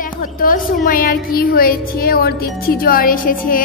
দেখো তো সুমাইয়ার কি হয়েছে, ওর দেখছি জ্বর এসেছে।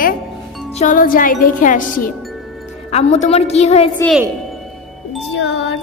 চলো যাই দেখে আসি। আম্মু তোমার কি হয়েছে? জ্বর,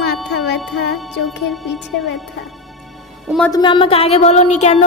মাথা ব্যথা, চোখের পিছে ব্যথা। উমা তুমি আমাকে আগে বলনি কেন?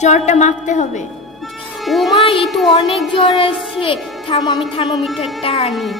জ্বরটা মাপতে হবে। উমা এই তো অনেক জ্বর এসছে, থাম আমি থার্মোমিটারটা আনি।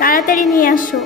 তাড়াতাড়ি নিয়ে আসো।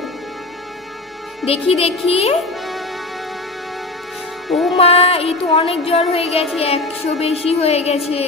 দেখি দেখি। উমা এই তো অনেক জ্বর হয়ে গেছে, 100 বেশি হয়ে গেছে।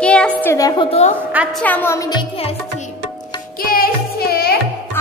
কে আসছে দেখো তো। আচ্ছা আম্মু আমি দেখে আসছি। কে এসছে?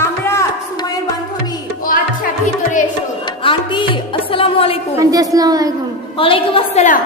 আমরা সুমাইয়ের বান্ধবী। ও আচ্ছা ভিতরে এসো। আন্টি আসসালামু আলাইকুম। আন্টি আসসালামু আলাইকুম। ওয়ালাইকুম আসসালাম।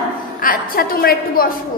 আচ্ছা তোমরা একটু বসো।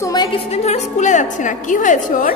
সুমাইয়া কিছুদিন ধরে স্কুলে যাচ্ছে না, কি হয়েছে ওর?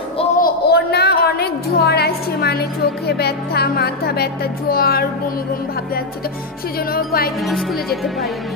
ওর না অনেক জ্বর আসছে, মানে চোখে ব্যথা, মাথা ব্যথা, জ্বর, বমি বমি ভাব যাচ্ছে, তো সেজন্য কয়েকদিন স্কুলে যেতে পারিনি।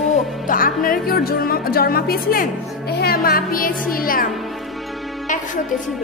ও তো আপনারা কি ওর জ্বর মাপিয়েছিলেন? হ্যাঁ মাপিয়েছিলাম, 100-তে ছিল।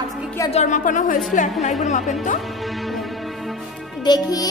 আজকে কি আর জ্বর মাপানো হয়েছিল? এখন আরেকবার মাপেন তো দেখি।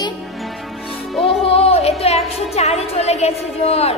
ওহো এ তো 104-এ চলে গেছে জ্বর।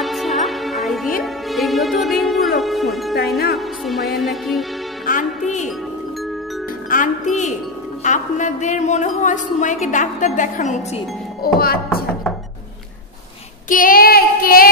আচ্ছা আইরিন, এগুলো তো ডেঙ্গুর লক্ষণ তাই না? সুমাইয়ার নাকি আন্টি আপনাদের মনে হয় সুমাইয়াকে ডাক্তার দেখানো উচিত। ও আচ্ছা। কে কে?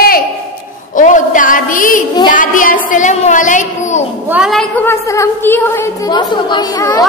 ও দাদি। দাদি আসসালামু আলাইকুম। ওয়ালাইকুম আসসালাম। কি হয়েছে?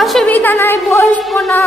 অসুবিধা নাই, বসবো না।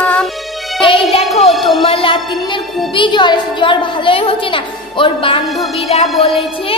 এই দেখো তোমার লাতিনের খুবই জ্বর এসেছে, জ্বর ভালোই হচ্ছে না। ওর বান্ধবীরা বলেছে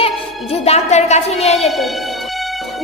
যে ডাক্তারের কাছে নিয়ে যেতে।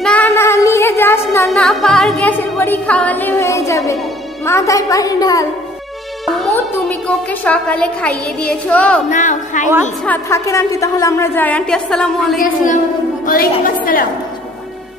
না না নিয়ে যাস না, না পার গ্যাসের বড়ি খাওয়ালে হয়ে যাবে। মাথায় পানি ঢাল। আম্মু তুমি ওকে সকালে খাইয়ে দিয়েছো? না ও খাইনি। আচ্ছা থাকেন আন্টি, তাহলে আমরা যাই। আন্টি আসসালামু আলাইকুম। ওয়ালাইকুম আসসালাম।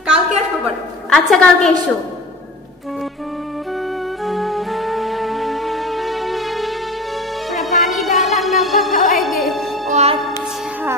কালকে আসবো আবার। আচ্ছা কালকে এসো। পানি ডাল আর নাপা খাওয়াই দে। ও আচ্ছা।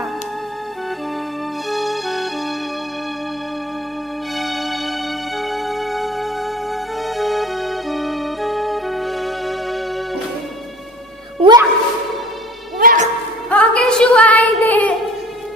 ওকে শুয়াই দে।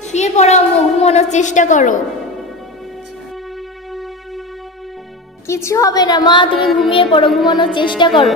শুয়ে পড়ো, ঘুমানোর চেষ্টা করো। কিছু হবে না মা, তুমি ঘুমিয়ে পড়ো, ঘুমানোর চেষ্টা করো।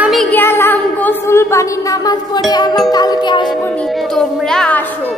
আমি গেলাম গোসল পানি নামাজ পড়ে, আমরা কালকে আসবো নি। তোমরা আসো।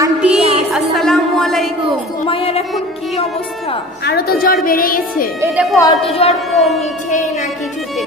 আন্টি আসসালামু আলাইকুম। সুমাইয়ার এখন কি অবস্থা? আরো তো জ্বর বেড়ে গেছে। এই দেখো অত জ্বর কমছে না কিছুতে।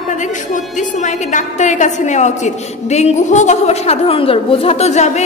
আপনাদের সত্যি সুমাইয়াকে ডাক্তারের কাছে নেওয়া উচিত। ডেঙ্গু হোক অথবা সাধারণ জ্বর, বোঝা তো যাবে।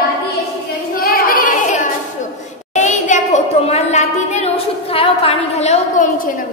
দাদি এসো। এই দেখো তোমার লাতিনের ওষুধ খাও, পানি ঢালেও কমছে না।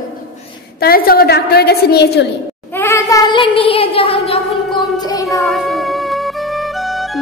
তাহলে চলো ডাক্তারের কাছে নিয়ে চলি। হ্যাঁ তাহলে নিয়ে যাও, যখন কমছে না।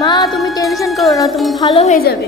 মা তুমি টেনশন করো না, তুমি ভালো হয়ে যাবে।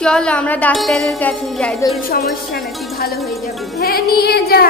চলো আমরা ডাক্তারের কাছে যাই, তোর সমস্যা না, তুই ভালো হয়ে যাবে। হ্যাঁ নিয়ে যা।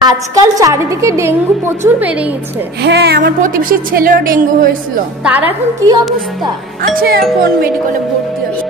আজকাল চারিদিকে ডেঙ্গু প্রচুর বেড়ে গেছে। হ্যাঁ আমার প্রতিবেশীর ছেলেরও ডেঙ্গু হয়েছিল। তার এখন কি অবস্থা? আছে এখন মেডিকেলে ভর্তি আছে।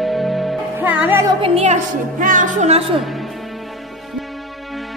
হ্যাঁ আমি আগে ওকে নিয়ে আসি। হ্যাঁ আসুন আসুন।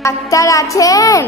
ডাক্তার আছেন?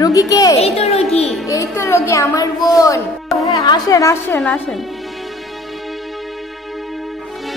রোগীকে? এই তো রোগী। এই তো রোগী, আমার বোন। হ্যাঁ আসেন আসেন আসেন,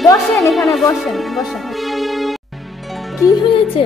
বসেন এখানে, বসেন বসেন। কি হয়েছে?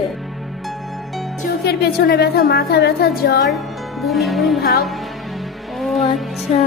চোখের পেছনে ব্যথা, মাথা ব্যথা, জ্বর, বমি বমি ভাব। ও আচ্ছা,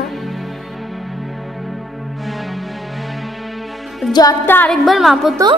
জ্বরটা আরেকবার মাপো তো।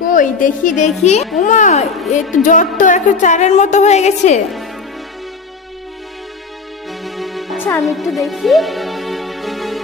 কই দেখি দেখি। ওমা এই তো জ্বর তো 104-এর মতো হয়ে গেছে। আচ্ছা আমি একটু দেখি।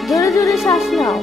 জোরে জোরে শ্বাস নাও।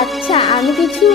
আচ্ছা আমি কিছু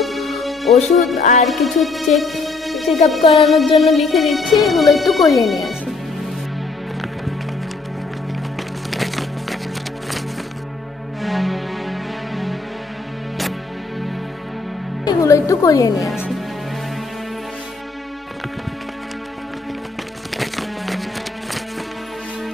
ওষুধ আর কিছু চেক আপ করানোর জন্য লিখে দিচ্ছি, এগুলো একটু করিয়ে নিয়ে আসুন। এগুলো একটু করিয়ে নিয়ে আসুন।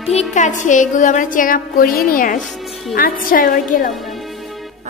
ঠিক আছে, এগুলো আমরা চেক আপ করিয়ে নিয়ে আসছি। আচ্ছা এবার গেলাম।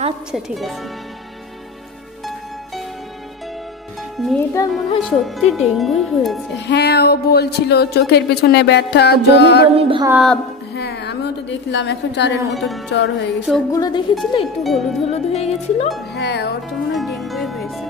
আচ্ছা ঠিক আছে। মেয়েটার মনে হয় সত্যি ডেঙ্গুই হয়েছে। হ্যাঁ, ও বলছিল চোখের পেছনে ব্যথা, বমি জ্বর। বমি ভাব। হ্যাঁ, আমিও তো দেখলাম 104-এর মতো জ্বর হয়ে গেছে। চোখগুলো দেখেছিলে একটু হলুদ হলুদ হয়ে গেছিল। হ্যাঁ, ওর তো মনে হয় ডেঙ্গুই হয়েছে।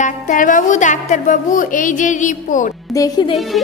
ডাক্তারবাবু, এই যে রিপোর্ট। দেখি দেখি।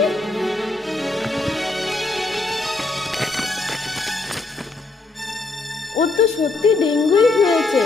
ওর তো সত্যি ডেঙ্গুই হয়েছে।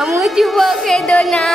আমি যুবকে দো না।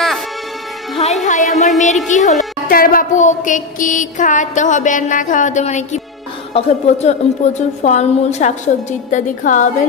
হাই হাই, আমার মেয়ের কি হলো? ডাক্তারবাবু, ওকে কি খাওয়াতে হবে আর না খাওয়াতে মানে কি? ওকে প্রচুর ফলমূল শাকসবজি ইত্যাদি খাওয়াবেন,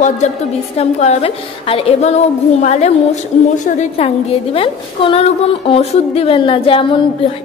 পর্যাপ্ত বিশ্রাম করাবেন, আর এবং ও ঘুমালে মশারি টাঙ্গিয়ে দিবেন। কোনো রকম ওষুধ দিবেন না, যেমন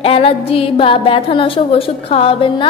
অ্যালার্জি বা ব্যথানাশক ওষুধ খাওয়াবেন না।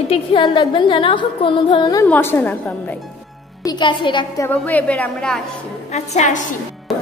এটি খেয়াল রাখবেন যেন কোনো ধরনের মশা না কামড়ায়। ঠিক আছে ডাক্তারবাবু, এবার আমরা আসি। আচ্ছা, আসি।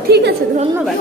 ঠিক আছে, ধন্যবাদ।